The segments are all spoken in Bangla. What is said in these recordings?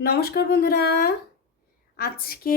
নমস্কার বন্ধুরা, আজকে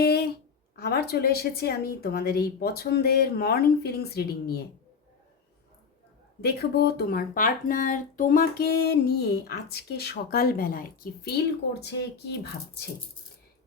আবার চলে এসেছি আমি তোমাদের এই পছন্দের মর্নিং ফিলিংস রিডিং নিয়ে। দেখব তোমার পার্টনার তোমাকে নিয়ে আজকে সকালবেলায় কি ফিল করছে, কি ভাবছে।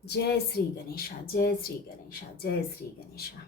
জয় শ্রী গণেশা, জয় শ্রী গণেশা, জয় শ্রী গণেশা।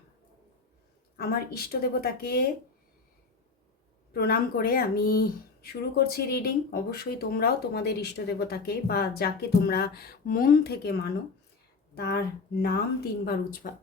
আমার ইষ্ট দেবতাকে প্রণাম করে আমি শুরু করছি রিডিং। অবশ্যই তোমরাও তোমাদের ইষ্ট দেবতাকে বা যাকে তোমরা মন থেকে মানো তার নাম 3বার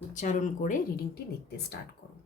উচ্চারণ করে রিডিংটি দেখতে স্টার্ট করো।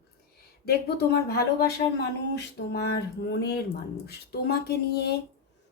দেখবো তোমার ভালোবাসার মানুষ, তোমার মনের মানুষ তোমাকে নিয়ে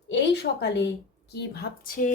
এই সকালে কি ভাবছে,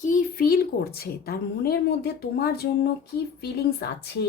কি ফিল করছে, তার মনের মধ্যে তোমার জন্য কি ফিলিংস আছে।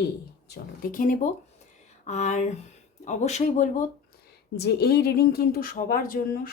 চলো দেখে নেব। আর অবশ্যই বলবো যে এই রিডিং কিন্তু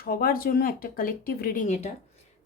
সবার জন্য একটা কালেকটিভ রিডিং এটা।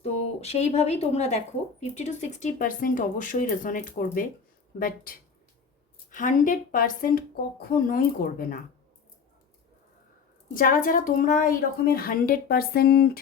তো সেইভাবেই তোমরা দেখো, 50-60% অবশ্যই রেজোনেট করবে, বাট 100% কখনোই করবে না। যারা যারা তোমরা এই রকমের 100%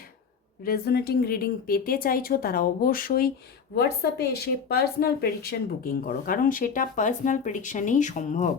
রেজোনেটিং রিডিং পেতে চাইছো তারা অবশ্যই হোয়াটসঅ্যাপে এসে পার্সোনাল প্রেডিকশন বুকিং করো, কারণ সেটা পার্সোনাল প্রেডিকশানেই সম্ভব,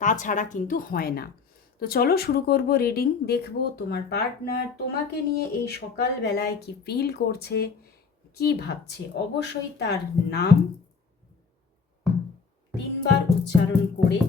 তাছাড়া কিন্তু হয় না। তো চলো শুরু করব রিডিং। দেখব তোমার পার্টনার তোমাকে নিয়ে এই সকালবেলায় কি ফিল করছে, কি ভাবছে। অবশ্যই তার নাম 3বার উচ্চারণ করে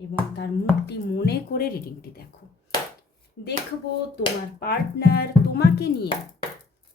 এবং তার মুখটি মনে করে রিডিংটি দেখো। দেখব তোমার পার্টনার তোমাকে নিয়ে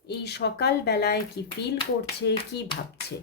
এই সকালবেলায় কি ফিল করছে, কি ভাবছে।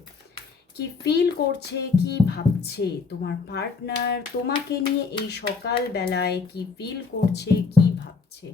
কি ফিল করছে, কি ভাবছে তোমার পার্টনার তোমাকে নিয়ে এই সকালবেলায় কি ফিল করছে, কি ভাবছে।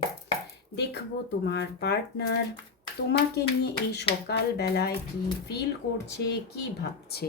দেখব তোমার পার্টনার তোমাকে নিয়ে এই সকালবেলায় কি ফিল করছে, কি ভাবছে।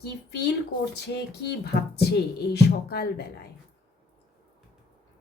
কি ফিল করছে, কি ভাবছে এই সকালবেলায়।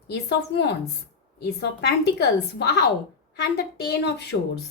S of wands, S of pentacles, wow, and the 10 of swords,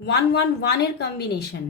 111 এর কম্বিনেশন।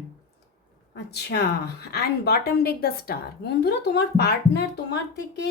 আচ্ছা, and bottom day the star. বন্ধুরা, তোমার পার্টনার তোমার থেকে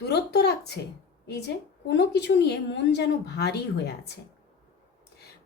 দূরত্ব রাখছে। এই যে কোনো কিছু নিয়ে মন যেন ভারী হয়ে আছে,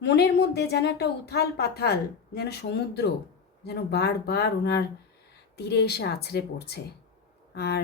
মনের মধ্যে যেন একটা উথাল পাথাল, যেন সমুদ্র যেন বারবার ওনার তীরে এসে আছড়ে পড়ছে। আর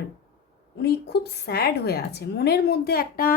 উনি খুব স্যাড হয়ে আছে, মনের মধ্যে একটা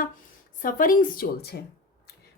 সাফারিংস চলছে।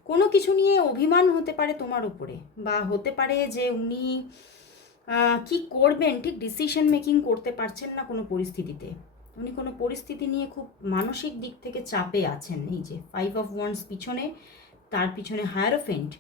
কোনো কিছু নিয়ে অভিমান হতে পারে তোমার উপরে, বা হতে পারে যে উনি কি করবেন ঠিক ডিসিশন মেকিং করতে পারছেন না কোনো পরিস্থিতিতে। উনি কোনো পরিস্থিতি নিয়ে খুব মানসিক দিক থেকে চাপে আছেন। এই যে 5 অফ ওয়ান্ডস পিছনে, তার পিছনে হায়ারোফেন্ট।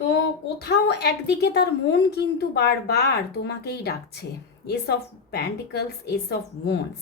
তো কোথাও একদিকে তার মন কিন্তু বারবার তোমাকেই ডাকছে। S of pentacles, S of wands.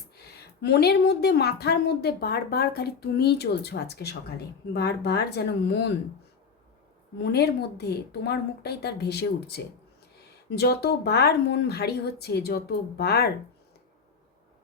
মনের মধ্যে, মাথার মধ্যে বারবার খালি তুমিই চলছো আজকে সকালে। বারবার যেন মনের মধ্যে তোমার মুখটাই তার ভেসে উঠছে। যতবার মন ভারী হচ্ছে, যতবার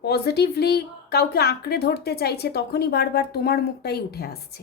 পজিটিভলি কাউকে আঁকড়ে ধরতে চাইছে, তখনই বারবার তোমার মুখটাই উঠে আসছে।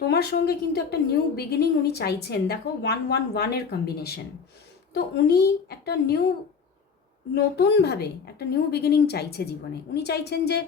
তোমার সঙ্গে কিন্তু একটা নিউ বিগিনিং উনি চাইছেন। দেখো 111 এর কম্বিনেশন। তো উনি একটা নতুনভাবে একটা নিউ বিগিনিং চাইছে জীবনে। উনি চাইছেন যে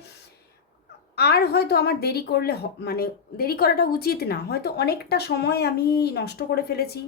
আর হয়তো আমার দেরি করলে মানে দেরি করাটা উচিত না, হয়তো অনেকটা সময় আমি নষ্ট করে ফেলেছি,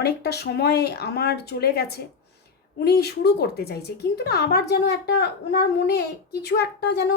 অনেকটা সময় আমার চলে গেছে। উনি শুরু করতে চাইছে, কিন্তু না আবার যেন একটা ওনার মনে কিছু একটা যেন,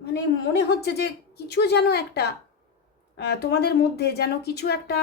মানে মনে হচ্ছে যে কিছু যেন একটা তোমাদের মধ্যে যেন কিছু একটা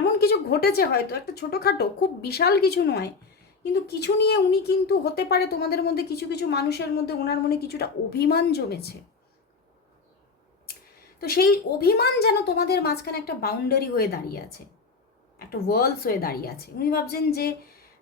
এমন কিছু ঘটেছে, হয়তো একটা ছোটোখাটো, খুব বিশাল কিছু নয়, কিন্তু কিছু নিয়ে উনি কিন্তু হতে পারে তোমাদের মধ্যে কিছু কিছু মানুষের মধ্যে ওনার মনে কিছুটা অভিমান জমেছে। তো সেই অভিমান যেন তোমাদের মাঝখানে একটা বাউন্ডারি হয়ে দাঁড়িয়ে আছে, একটা ওয়ালস হয়ে দাঁড়িয়ে আছে। উনি ভাবছেন যে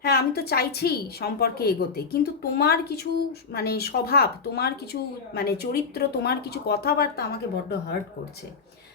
হ্যাঁ আমি তো চাইছি সম্পর্কে এগোতে, কিন্তু তোমার কিছু মানে স্বভাব, তোমার কিছু মানে চরিত্র, তোমার কিছু কথাবার্তা আমাকে বড্ড হার্ট করছে।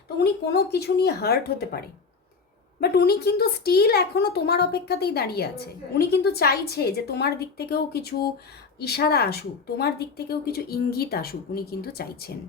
তো উনি কোনো কিছু নিয়ে হার্ট হতে পারে, বাট উনি কিন্তু স্টিল এখনও তোমার অপেক্ষাতেই দাঁড়িয়ে আছে। উনি কিন্তু চাইছে যে তোমার দিক থেকেও কিছু ইশারা আসুক, তোমার দিক থেকেও কিছু ইঙ্গিত আসুক, উনি কিন্তু চাইছেন।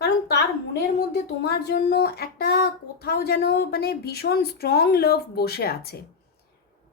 কারণ তার মনের মধ্যে তোমার জন্য একটা কোথাও যেন মানে ভীষণ স্ট্রং লাভ বসে আছে।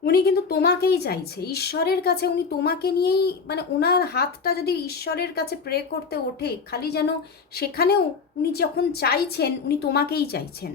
উনি কিন্তু তোমাকেই চাইছে, ঈশ্বরের কাছে উনি তোমাকে নিয়েই, মানে ওনার হাতটা যদি ঈশ্বরের কাছে প্রে করতে ওঠে, খালি যেন সেখানেও উনি যখন চাইছেন উনি তোমাকেই চাইছেন।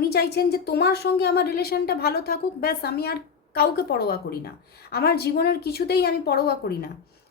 উনি চাইছেন যে তোমার সঙ্গে আমার রিলেশনটা ভালো থাকুক, ব্যাস, আমি আর কাউকে পরোয়া করি না, আমার জীবনের কিছুতেই আমি পরোয়া করি না,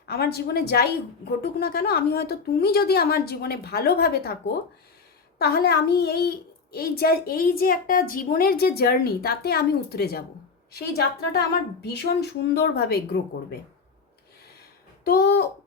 আমার জীবনে যাই ঘটুক না কেন, আমি হয়তো তুমি যদি আমার জীবনে ভালোভাবে থাকো তাহলে আমি এই যে একটা জীবনের যে জার্নি তাতে আমি উতরে যাব, সেই যাত্রাটা আমার ভীষণ সুন্দরভাবে গ্রো করবে। তো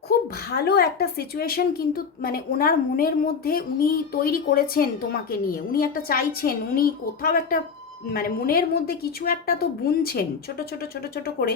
খুব ভালো একটা সিচুয়েশন কিন্তু মানে ওনার মনের মধ্যে উনি তৈরি করেছেন তোমাকে নিয়ে, উনি একটা চাইছেন, উনি কোথাও একটা মানে মনের মধ্যে কিছু একটা তো বুনছেন, ছোট ছোট ছোট ছোট করে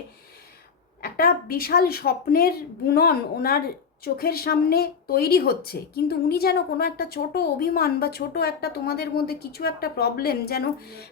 একটা বিশাল স্বপ্নের বুনন ওনার চোখের সামনে তৈরি হচ্ছে, কিন্তু উনি যেন কোনো একটা ছোট অভিমান বা ছোট একটা তোমাদের মধ্যে কিছু একটা প্রবলেম যেন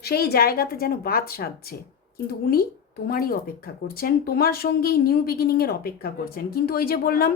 সেই জায়গাতে যেন বাদ সাধছে, কিন্তু উনি তোমারই অপেক্ষা করছেন, তোমার সঙ্গেই নিউ বিগিনিংয়ের অপেক্ষা করছেন। কিন্তু ওই যে বললাম,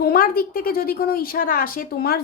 তোমার দিক থেকে যদি কোনো ইশারা আসে, তোমার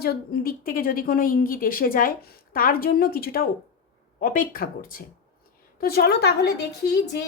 দিক থেকে যদি কোনো ইঙ্গিত এসে যায়, তার জন্য কিছুটা অপেক্ষা করছে। তো চলো তাহলে দেখি যে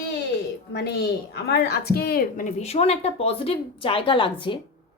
মানে আমার আজকে মানে ভীষণ একটা পজিটিভ জায়গা লাগছে।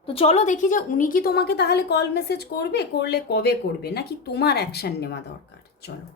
তো চলো দেখি যে উনি কি তোমাকে তাহলে কল মেসেজ করবে, করলে কবে করবে, নাকি তোমার অ্যাকশন নেওয়া দরকার। চলো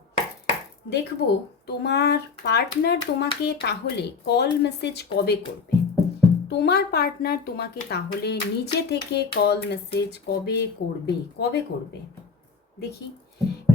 দেখবো তোমার পার্টনার তোমাকে তাহলে কল মেসেজ কবে করবে, তোমার পার্টনার তোমাকে তাহলে নিজে থেকে কল মেসেজ কবে করবে দেখি,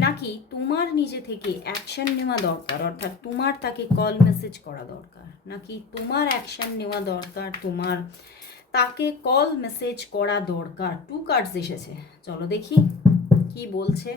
নাকি তোমার নিজে থেকে অ্যাকশন নেওয়া দরকার, অর্থাৎ তোমার তাকে কল মেসেজ করা দরকার, নাকি তোমার অ্যাকশন নেওয়া দরকার, তোমার তাকে কল মেসেজ করা দরকার। 2 কার্ডস এসেছে, চলো দেখি কি বলছে।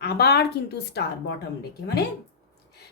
আবার কিন্তু স্টার বটম ডেকে, মানে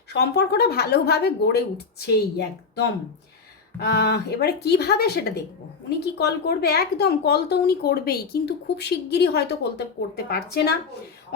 সম্পর্কটা ভালোভাবে গড়ে উঠছেই একদম। এবারে কিভাবে সেটা দেখবো, উনি কি কল করবে, একদম কল তো উনি করবেই, কিন্তু খুব শিগগিরই হয়তো করতে পারছে না।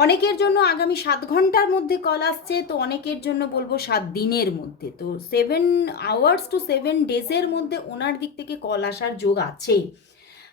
অনেকের জন্য আগামী 7 ঘন্টার মধ্যে কল আসছে, তো অনেকের জন্য বলবো 7 দিনের মধ্যে, তো 7 আওয়ার্স টু 7 ডেজের মধ্যে ওনার দিক থেকে কল আসার যোগ আছে।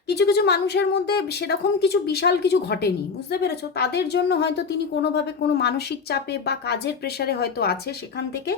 কিছু কিছু মানুষের মধ্যে সেরকম কিছু বিশাল কিছু ঘটেনি, বুঝতে পেরেছো, তাদের জন্য হয়তো তিনি কোনোভাবে কোনো মানসিক চাপে বা কাজের প্রেশারে হয়তো আছে, সেখান থেকে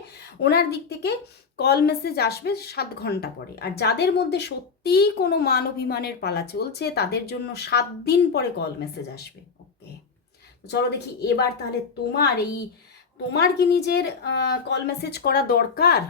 ওনার দিক থেকে কল মেসেজ আসবে 7 ঘন্টা পরে। আর যাদের মধ্যে সত্যিই কোনো মান অভিমানের পালা চলছে তাদের জন্য 7 দিন পরে কল মেসেজ আসবে। ওকে, চলো দেখি এবার তাহলে তোমার কি নিজের কল মেসেজ করা দরকার।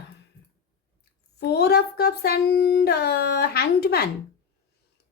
4 of cups and hanged man,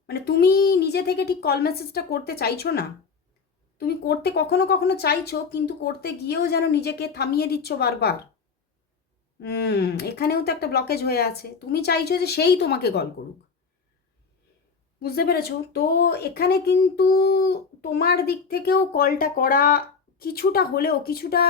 মানে তুমি নিজে থেকে ঠিক কল মেসেজটা করতে চাইছো না, তুমি করতে কখনো কখনো চাইছো, কিন্তু করতে গিয়েও যেন নিজেকে থামিয়ে দিচ্ছ বারবার। এখানেও তো একটা ব্লকেজ হয়ে আছে, তুমি চাইছো যে সেই তোমাকে কল করুক, বুঝতে পেরেছো। তো এখানে কিন্তু তোমার দিক থেকেও কলটা করা কিছুটা হলেও কিছুটা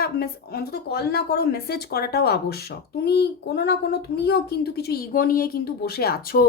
অন্তত কল না করো মেসেজ করাটাও আবশ্যক। তুমি কোনো না কোনো তুমিও কিন্তু কিছু ইগো নিয়ে কিন্তু বসে আছো,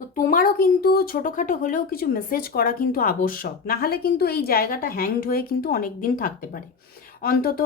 তো তোমারও কিন্তু ছোটোখাটো হলেও কিছু মেসেজ করা কিন্তু আবশ্যক, না হলে কিন্তু এই জায়গাটা হ্যাংড হয়ে কিন্তু অনেক দিন থাকতে পারে, অন্তত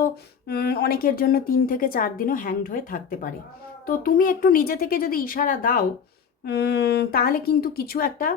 অনেকের জন্য 3 থেকে 4 দিনও হ্যাংড হয়ে থাকতে পারে। তো তুমি একটু নিজে থেকে যদি ইশারা দাও তাহলে কিন্তু কিছু একটা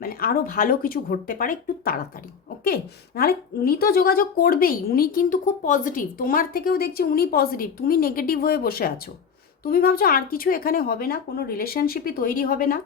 মানে আরও ভালো কিছু ঘটতে পারে একটু তাড়াতাড়ি। ওকে, নাহলে উনি তো যোগাযোগ করবেই, উনি কিন্তু খুব পজিটিভ, তোমার থেকেও দেখছি উনি পজিটিভ, তুমি নেগেটিভ হয়ে বসে আছো, তুমি ভাবছো আর কিছু এখানে হবে না, কোনো রিলেশনশিপই তৈরি হবে না,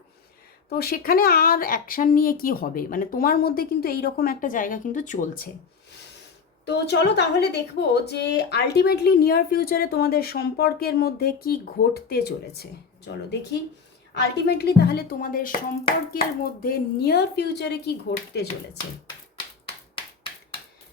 তো সেখানে আর অ্যাকশান নিয়ে কি হবে, মানে তোমার মধ্যে কিন্তু এইরকম একটা জায়গা কিন্তু চলছে। তো চলো তাহলে দেখবো যে আলটিমেটলি নিয়ার ফিউচারে তোমাদের সম্পর্কের মধ্যে কি ঘটতে চলেছে। চলো দেখি আলটিমেটলি তাহলে তোমাদের সম্পর্কের মধ্যে নিয়ার ফিউচারে কি ঘটতে চলেছে।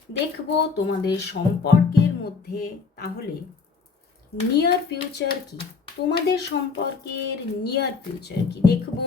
দেখবো তোমাদের সম্পর্কের মধ্যে তাহলে নিয়ার ফিউচার কি, তোমাদের সম্পর্কের নিয়ার ফিউচার কি, দেখবো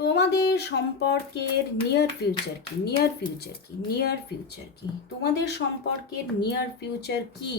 তোমাদের সম্পর্কের নিয়ার ফিউচার কি, নিয়ার ফিউচার কি, নিয়ার ফিউচার কি, তোমাদের সম্পর্কের নিয়ার ফিউচার কি,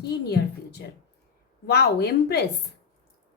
কি near future. Wow, empress,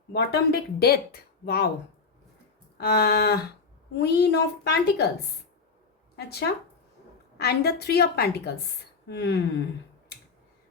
bottom day death, wow, queen of pentacles, আচ্ছা, অ্যান্ড দ্য 3 অফ প্যান্টিকলস।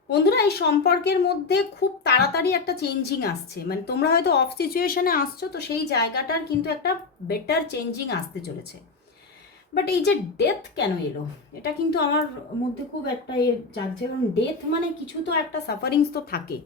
বন্ধুরা এই সম্পর্কের মধ্যে খুব তাড়াতাড়ি একটা চেঞ্জিং আসছে, মানে তোমরা হয়তো অফ সিচুয়েশনে আসছো, তো সেই জায়গাটার কিন্তু একটা বেটার চেঞ্জিং আসতে চলেছে। বাট এই যে ডেথ কেন এলো, এটা কিন্তু আমার মধ্যে খুব একটা জাগছে, কারণ ডেথ মানে কিছু তো একটা সাফারিংস তো থাকে,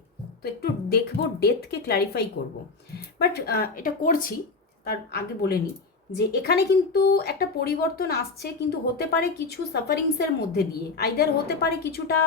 তো একটু দেখবো ডেথকে ক্ল্যারিফাই করব। বাট এটা করছি তার আগে বলে নিই যে এখানে কিন্তু একটা পরিবর্তন আসছে, কিন্তু হতে পারে কিছু সাফারিংসের মধ্যে দিয়ে, আইদার হতে পারে কিছুটা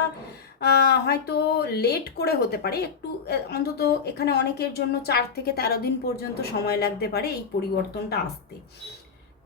হয়তো লেট করে হতে পারে একটু, অন্তত এখানে অনেকের জন্য 4 থেকে 13 দিন পর্যন্ত সময় লাগতে পারে এই পরিবর্তনটা আসতে।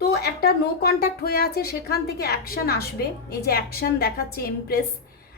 তো একটা নো কন্ট্যাক্ট হয়ে আছে, সেখান থেকে অ্যাকশান আসবে। এই যে অ্যাকশান দেখাচ্ছে empress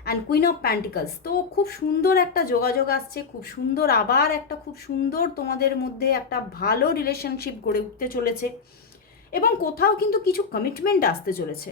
and queen of pentacles, তো খুব সুন্দর একটা যোগাযোগ আসছে, খুব সুন্দর, আবার একটা খুব সুন্দর তোমাদের মধ্যে একটা ভালো রিলেশনশিপ গড়ে উঠতে চলেছে, এবং কোথাও কিন্তু কিছু কমিটমেন্ট আসতে চলেছে,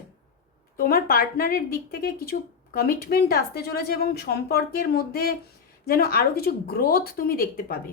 তোমার পার্টনারের দিক থেকে কিছু কমিটমেন্ট আসতে চলেছে, এবং সম্পর্কের মধ্যে যেন আরও কিছু গ্রোথ তুমি দেখতে পাবে,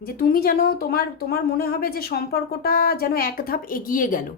যে তুমি যেন তোমার তোমার মনে হবে যে সম্পর্কটা যেন এক ধাপ এগিয়ে গেল।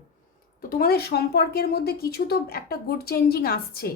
তো তোমাদের সম্পর্কের মধ্যে কিছু তো একটা গুড চেঞ্জিং আসছে,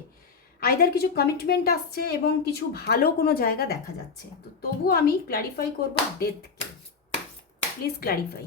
আইদার কিছু কমিটমেন্ট আসছে এবং কিছু ভালো কোনো জায়গা দেখা যাচ্ছে। তো তবু আমি ক্ল্যারিফাই করব ডেথকে, please clarify,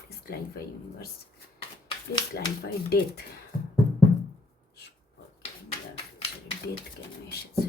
please clarify universe, please clarify death. Death কেন এসেছে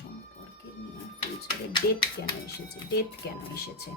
সম্পর্কের নিয়ার ফিউচারে, ডেথ কেন এসেছে, ডেথ কেন এসেছে?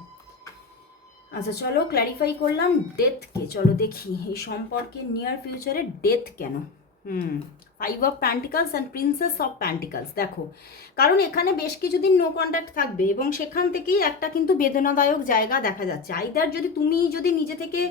আচ্ছা চলো ক্ল্যারিফাই করলাম ডেথকে, চলো দেখি এই সম্পর্কের নিয়ার ফিউচারে ডেথ কেন। 5 of pentacles and princess of pentacles. দেখো, কারণ এখানে বেশ কিছুদিন নো কন্ট্যাক্ট থাকবে, এবং সেখান থেকেই একটা কিন্তু বেদনাদায়ক জায়গা দেখা যাচ্ছে। আইদার যদি নিজে থেকে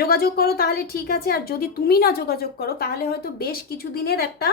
যোগাযোগ করো তাহলে ঠিক আছে, আর যদি তুমি না যোগাযোগ করো তাহলে হয়তো বেশ কিছুদিনের একটা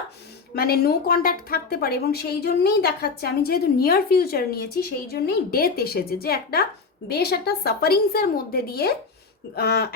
মানে নো কন্ট্যাক্ট থাকতে পারে, এবং সেই জন্যেই দেখাচ্ছে, আমি যেহেতু নিয়ার ফিউচার নিয়েছি সেই জন্যেই ডেথ এসেছে, যে একটা বেশ একটা সাফারিংসের মধ্যে দিয়ে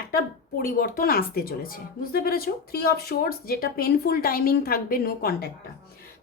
একটা পরিবর্তন আসতে চলেছে, বুঝতে পেরেছো? 3 অফ সোর্স, যেটা পেনফুল টাইমিং থাকবে নো কন্ট্যাক্টটা,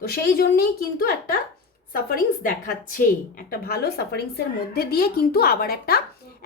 তো সেই জন্যেই কিন্তু একটা সাফারিংস দেখাচ্ছে, একটা ভালো সাফারিংসের মধ্যে দিয়ে কিন্তু আবার একটা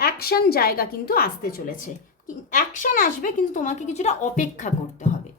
অ্যাকশন জায়গা কিন্তু আসতে চলেছে। অ্যাকশন আসবে, কিন্তু তোমাকে কিছুটা অপেক্ষা করতে হবে।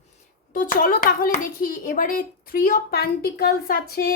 তো চলো তাহলে দেখি এবারে 3 অফ প্যান্টিকলস আছে,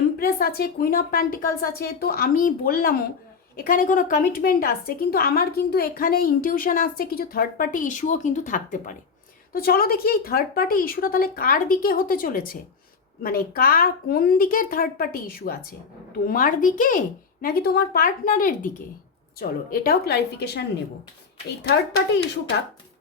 এমপ্রেস আছে, কুইন অফ প্যান্টিকলস আছে। তো আমি বললামও এখানে কোনো কমিটমেন্ট আসছে, কিন্তু আমার কিন্তু এখানে ইনটিউশন আসছে কিছু থার্ড পার্টি ইস্যুও কিন্তু থাকতে পারে। তো চলো দেখি এই থার্ড পার্টি ইস্যুটা তাহলে কার দিকে হতে চলেছে, মানে কোন দিকের থার্ড পার্টি ইস্যু আছে, তোমার দিকে নাকি তোমার পার্টনারের দিকে? চলো এটাও ক্লারিফিকেশান নেব, এই থার্ড পার্টি ইস্যুটা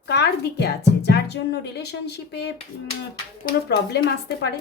কার দিকে আছে, যার জন্য রিলেশনশিপে কোনো প্রবলেম আসতে পারে।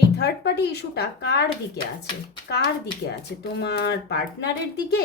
এই থার্ড পার্টি ইস্যুটা কার দিকে আছে, কার দিকে আছে, তোমার পার্টনারের দিকে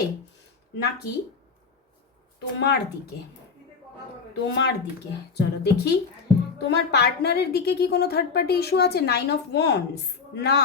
নাকি তোমার দিকে? তোমার দিকে, চলো দেখি তোমার পার্টনারের দিকে কি কোনো থার্ড পার্টি ইস্যু আছে? 9 অফ ওয়ান্ডস না,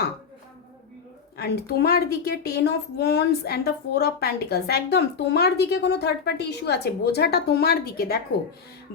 অ্যান্ড তোমার দিকে 10 of wands and the 4 of pentacles, একদম তোমার দিকে কোনো থার্ড পার্টি ইস্যু আছে, বোঝাটা তোমার দিকে, দেখো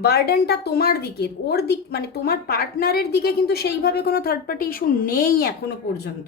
বার্ডেনটা তোমার দিকে, ওর দিক মানে তোমার পার্টনারের দিকে কিন্তু সেইভাবে কোনো থার্ড পার্টি ইস্যু নেই এখনো পর্যন্ত।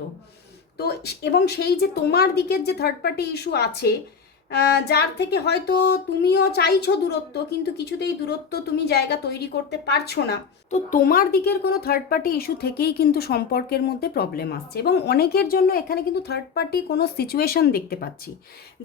তো এবং সেই যে তোমার দিকের যে থার্ড পার্টি ইস্যু আছে, যার থেকে হয়তো তুমিও চাইছো দূরত্ব, কিন্তু কিছুতেই দূরত্ব তুমি জায়গা তৈরি করতে পারছো না, তো তোমার দিকের কোনো থার্ড পার্টি ইস্যু থেকেই কিন্তু সম্পর্কের মধ্যে প্রবলেম আসছে। এবং অনেকের জন্য এখানে কিন্তু থার্ড পার্টি কোনো সিচুয়েশন দেখতে পাচ্ছি,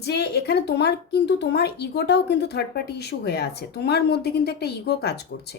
যে এখানে তোমার ইগোটাও কিন্তু থার্ড পার্টি ইস্যু হয়ে আছে, তোমার মধ্যে কিন্তু একটা ইগো কাজ করছে,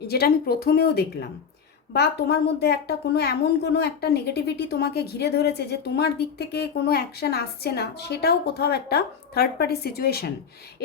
যেটা আমি প্রথমেও দেখলাম, বা তোমার মধ্যে একটা কোনো একটা নেগেটিভিটি তোমাকে ঘিরে ধরেছে, যে তোমার দিক থেকে কোনো অ্যাকশান আসছে না, সেটাও কোথাও একটা থার্ড পার্টি সিচুয়েশন।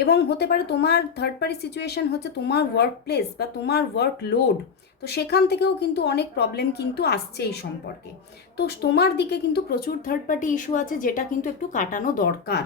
এবং হতে পারে তোমার থার্ড পার্টি সিচুয়েশন হচ্ছে তোমার ওয়ার্ক প্লেস বা তোমার ওয়ার্ক লোড, তো সেখান থেকেও কিন্তু অনেক প্রবলেম কিন্তু আসছে এই সম্পর্কে। তো তোমার দিকে কিন্তু প্রচুর থার্ড পার্টি ইস্যু আছে, যেটা কিন্তু একটু কাটানো দরকার।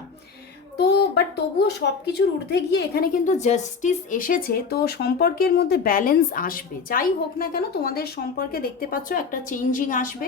তো বাট তবুও সব কিছুর ঊর্ধ্বে গিয়ে এখানে কিন্তু জাস্টিস এসেছে, তো সম্পর্কের মধ্যে ব্যালেন্স আসবে, যাই হোক না কেন তোমাদের সম্পর্কে দেখতে পাচ্ছ একটা চেঞ্জিং আসবে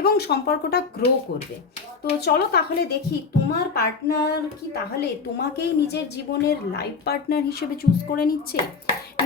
এবং সম্পর্কটা গ্রো করবে। তো চলো তাহলে দেখি তোমার পার্টনার কি তাহলে তোমাকেই নিজের জীবনের লাইফ পার্টনার হিসেবে চুজ করে নিচ্ছে,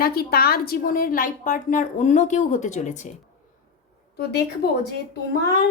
নাকি তার জীবনের লাইফ পার্টনার অন্য কেউ হতে চলেছে। তো দেখবো যে তোমার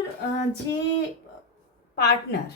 যে পার্টনার,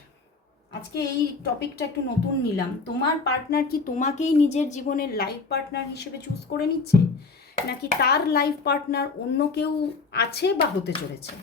আজকে এই টপিকটা একটু নতুন নিলাম, তোমার পার্টনার কি তোমাকেই নিজের জীবনের লাইফ পার্টনার হিসেবে চুজ করে নিচ্ছে, নাকি তার লাইফ পার্টনার অন্য কেউ আছে বা হতে চলেছে।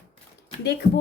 দেখবো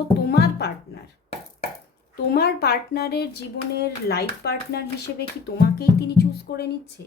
তোমার পার্টনারের জীবনের লাইফ পার্টনার হিসেবে কি তোমাকেই তিনি চুজ করে নিচ্ছে,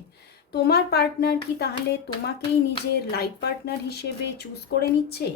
তোমার পার্টনার কি তাহলে তোমাকেই নিজের লাইফ পার্টনার হিসেবে চুজ করে নিচ্ছে,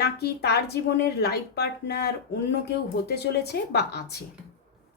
নাকি তার জীবনের লাইফ পার্টনার অন্য কেউ হতে চলেছে বা আছে।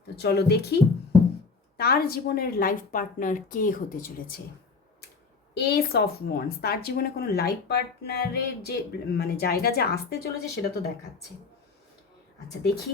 তো চলো দেখি তার জীবনের লাইফ পার্টনার কে হতে চলেছে। এস অফ ওয়ান্স, তার জীবনে কোনো লাইফ পার্টনারের যে মানে জায়গা যে আসতে চলেছে সেটা তো দেখাচ্ছে। আচ্ছা দেখি,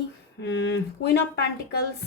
queen of pentacles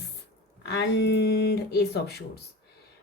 and S of swords.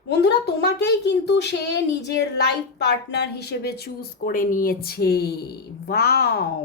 বন্ধুরা তোমাকেই কিন্তু সে নিজের লাইফ পার্টনার হিসেবে চুজ করে নিয়েছে। ওয়াও,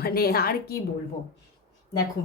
মানে আর কি বলবো। দেখো,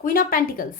কুইন অফ প্যান্টিকলস,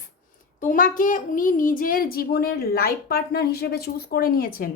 তোমাকে উনি নিজের জীবনের লাইফ পার্টনার হিসেবে চুজ করে নিয়েছেন।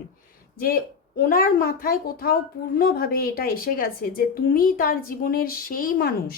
যে ওনার মাথায় কোথাও পূর্ণভাবে এটা এসে গেছে যে তুমি তার জীবনের সেই মানুষ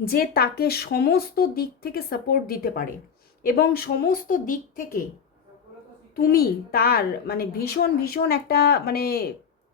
যে তাকে সমস্ত দিক থেকে সাপোর্ট দিতে পারে, এবং সমস্ত দিক থেকে তুমি তার মানে ভীষণ ভীষণ একটা মানে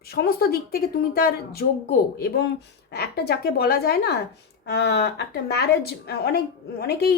সমস্ত দিক থেকে তুমি তার যোগ্য, এবং একটা যাকে বলা যায় না একটা ম্যারেজ, অনেকেই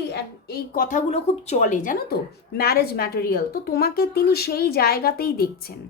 এই কথাগুলো খুব চলে জানো তো, ম্যারেজ ম্যাটেরিয়াল, তো তোমাকে তিনি সেই জায়গাতেই দেখছেন।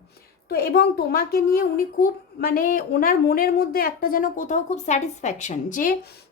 তো এবং তোমাকে নিয়ে উনি খুব মানে ওনার মনের মধ্যে একটা যেন কোথাও খুব স্যাটিসফ্যাকশন যে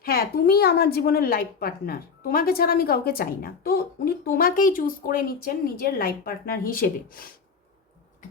হ্যাঁ তুমি আমার জীবনের লাইফ পার্টনার, তোমাকে ছাড়া আমি কাউকে চাই না। তো উনি তোমাকেই চুজ করে নিচ্ছেন নিজের লাইফ পার্টনার হিসেবে।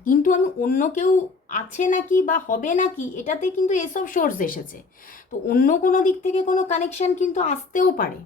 কিন্তু আমি অন্য কেউ আছে নাকি বা হবে নাকি এটাতে কিন্তু এসব সোর্স এসেছে। তো অন্য কোনো দিক থেকে কোনো কানেকশন কিন্তু আসতেও পারে,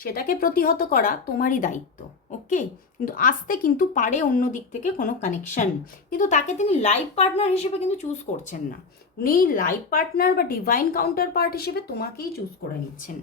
সেটাকে প্রতিহত করা তোমারই দায়িত্ব। ওকে, কিন্তু আসতে কিন্তু পারে অন্য দিক থেকে কোনো কানেকশন, কিন্তু তাকে তিনি লাইফ পার্টনার হিসেবে কিন্তু চুজ করছেন না। উনি লাইফ পার্টনার বা ডিভাইন কাউন্টার পার্ট হিসেবে তোমাকেই চুজ করে নিচ্ছেন।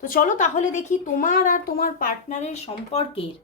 তো চলো তাহলে দেখি তোমার আর তোমার পার্টনারের সম্পর্কের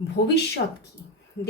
ভবিষ্যৎ কী।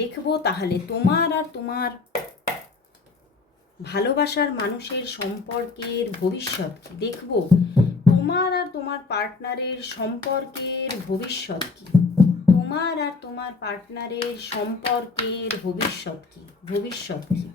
দেখবো তাহলে তোমার আর তোমার ভালোবাসার মানুষের সম্পর্কের ভবিষ্যৎ কী। দেখবো তোমার আর তোমার পার্টনারের সম্পর্কের ভবিষ্যৎ কী। তোমার আর তোমার পার্টনারের সম্পর্কের ভবিষ্যৎ কী, ভবিষ্যৎ কী।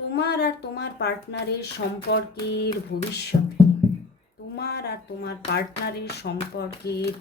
তোমার আর তোমার পার্টনারের সম্পর্কের ভবিষ্যৎ কী। তোমার আর তোমার পার্টনারের সম্পর্কের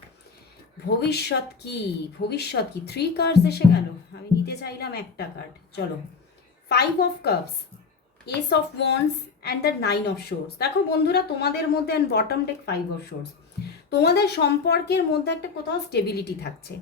ভবিষ্যৎ কী, ভবিষ্যৎ কী। 3 কার্ডস এসে গেল, আমি নিতে চাইলাম একটা কার্ড। চলো, 5 of cups, ace of wands and the 9 of swords. দেখো বন্ধুরা তোমাদের মধ্যে and bottom take 5 of swords, তোমাদের সম্পর্কের মধ্যে একটা কোথাও স্টেবিলিটি থাকছে,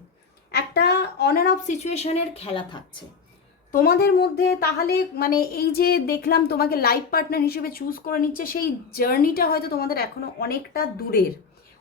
একটা অন অ্যান্ড অফ সিচুয়েশনের খেলা থাকছে তোমাদের মধ্যে। তাহলে মানে এই যে দেখলাম তোমাকে লাইফ পার্টনার হিসেবে চুজ করে নিচ্ছে, সেই জার্নিটা হয়তো তোমাদের এখনও অনেকটা দূরের,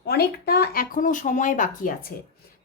অনেকটা এখনও সময় বাকি আছে।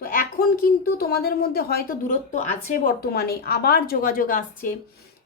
তো এখন কিন্তু তোমাদের মধ্যে হয়তো দূরত্ব আছে বর্তমানে, আবার যোগাযোগ আসছে,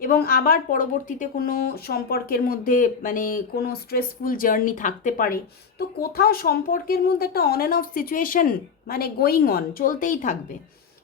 এবং আবার পরবর্তীতে কোনো সম্পর্কের মধ্যে মানে কোনো স্ট্রেসফুল জার্নি থাকতে পারে। তো কোথাও সম্পর্কের মধ্যে একটা অন অ্যান্ড অফ সিচুয়েশন মানে গোয়িং অন, চলতেই থাকবে।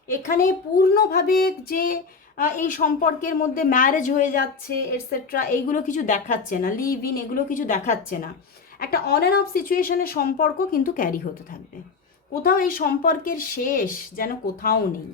এখানে পূর্ণভাবে যে এই সম্পর্কের মধ্যে ম্যারেজ হয়ে যাচ্ছে এটসেট্রা এইগুলো কিছু দেখাচ্ছে না, লিভ ইন এগুলো কিছু দেখাচ্ছে না। একটা অন অ্যান্ড অফ সিচুয়েশনের সম্পর্ক কিন্তু ক্যারি হতে থাকবে। কোথাও এই সম্পর্কের শেষ যেন কোথাও নেই,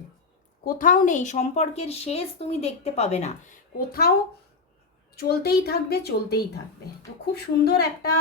কোথাও নেই, সম্পর্কের শেষ তুমি দেখতে পাবে না, কোথাও চলতেই থাকবে, চলতেই থাকবে। তো খুব সুন্দর একটা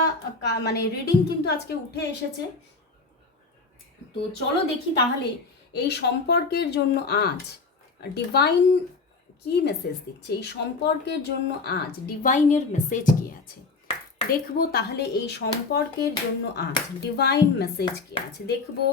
মানে রিডিং কিন্তু আজকে উঠে এসেছে। তো চলো দেখি তাহলে এই সম্পর্কের জন্য আজ ডিভাইন কি মেসেজ দিচ্ছে, এই সম্পর্কের জন্য আজ ডিভাইনের মেসেজ কি আছে। দেখবো তাহলে এই সম্পর্কের জন্য আজ ডিভাইন মেসেজ কি আছে। দেখবো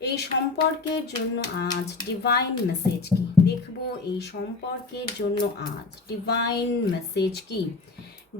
এই সম্পর্কের জন্য আজ ডিভাইন মেসেজ কি। দেখবো এই সম্পর্কের জন্য আজ ডিভাইন মেসেজ কি,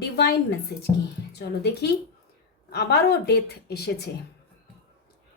ডিভাইন মেসেজ কি। চলো দেখি, আবারও ডেথ এসেছে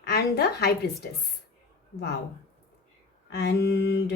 and the high priestess, wow, and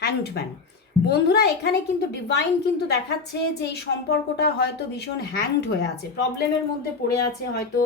hanged man. বন্ধুরা এখানে কিন্তু ডিভাইন কিন্তু দেখাচ্ছে যে এই সম্পর্কটা হয়তো ভীষণ হ্যাংড হয়ে আছে, প্রবলেমের মধ্যে পড়ে আছে, হয়তো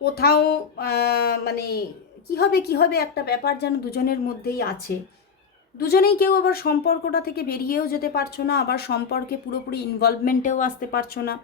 কোথাও মানে কী হবে একটা ব্যাপার যেন দুজনের মধ্যেই আছে। দুজনেই কেউ আবার সম্পর্কটা থেকে বেরিয়েও যেতে পারছো না, আবার সম্পর্কে পুরোপুরি ইনভলভমেন্টেও আসতে পারছো না।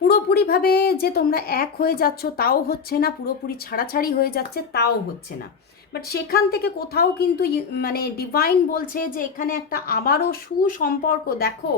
পুরোপুরিভাবে যে তোমরা এক হয়ে যাচ্ছ তাও হচ্ছে না, পুরোপুরি ছাড়াছাড়ি হয়ে যাচ্ছে তাও হচ্ছে না। বাট সেখান থেকে কোথাও কিন্তু মানে ডিভাইন বলছে যে এখানে একটা আবারও সুসম্পর্ক, দেখো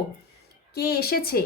কে এসেছে,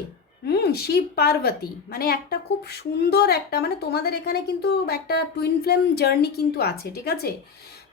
শিব পার্বতী, মানে একটা খুব সুন্দর একটা মানে তোমাদের এখানে কিন্তু একটা টুইন ফ্লেম জার্নি কিন্তু আছে, ঠিক আছে।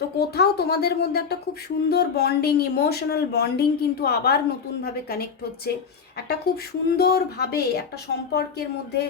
তো কোথাও তোমাদের মধ্যে একটা খুব সুন্দর বন্ডিং, ইমোশনাল বন্ডিং কিন্তু আবার নতুনভাবে কানেক্ট হচ্ছে, একটা খুব সুন্দরভাবে একটা সম্পর্কের মধ্যে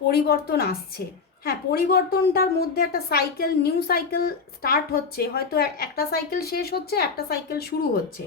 পরিবর্তন আসছে। হ্যাঁ, পরিবর্তনটার মধ্যে একটা সাইকেল, নিউ সাইকেল স্টার্ট হচ্ছে, হয়তো একটা সাইকেল শেষ হচ্ছে, একটা সাইকেল শুরু হচ্ছে,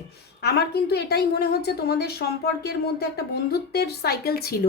আমার কিন্তু এটাই মনে হচ্ছে তোমাদের সম্পর্কের মধ্যে একটা বন্ধুত্বের সাইকেল ছিল,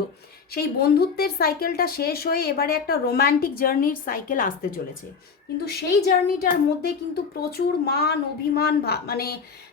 সেই বন্ধুত্বের সাইকেলটা শেষ হয়ে এবারে একটা রোম্যান্টিক জার্নির সাইকেল আসতে চলেছে। কিন্তু সেই জার্নিটার মধ্যে কিন্তু প্রচুর মান অভিমান মানে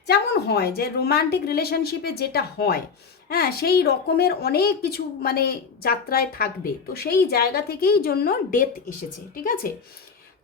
যেমন হয় যে রোম্যান্টিক রিলেশনশিপে যেটা হয়, হ্যাঁ, সেই রকমের অনেক কিছু মানে যাত্রায় থাকবে। তো সেই জায়গা থেকেই জন্য ডেথ এসেছে, ঠিক আছে?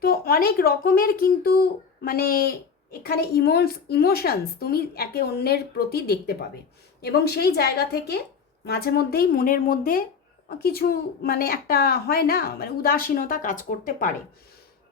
তো অনেক রকমের কিন্তু মানে এখানে ইমোশনস তুমি একে অন্যের প্রতি দেখতে পাবে, এবং সেই জায়গা থেকে মাঝে মধ্যেই মনের মধ্যে কিছু মানে একটা হয় না, মানে উদাসীনতা কাজ করতে পারে।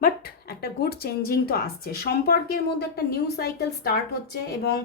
বাট একটা গুড চেঞ্জিং তো আসছে, সম্পর্কের মধ্যে একটা নিউ সাইকেল স্টার্ট হচ্ছে, এবং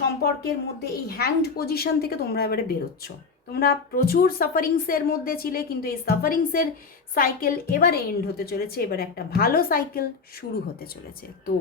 সম্পর্কের মধ্যে এই হ্যাংড পজিশন থেকে তোমরা এবারে বেরোচ্ছ। তোমরা প্রচুর সাফারিংসের মধ্যে ছিলে, কিন্তু এই সাফারিংসের সাইকেল এবারে এন্ড হতে চলেছে, এবারে একটা ভালো সাইকেল শুরু হতে চলেছে। তো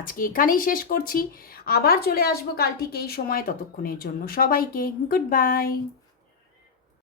আজকে এখানেই শেষ করছি, আবার চলে আসবো কাল ঠিক এই সময়, ততক্ষণের জন্য সবাইকে গুড বাই।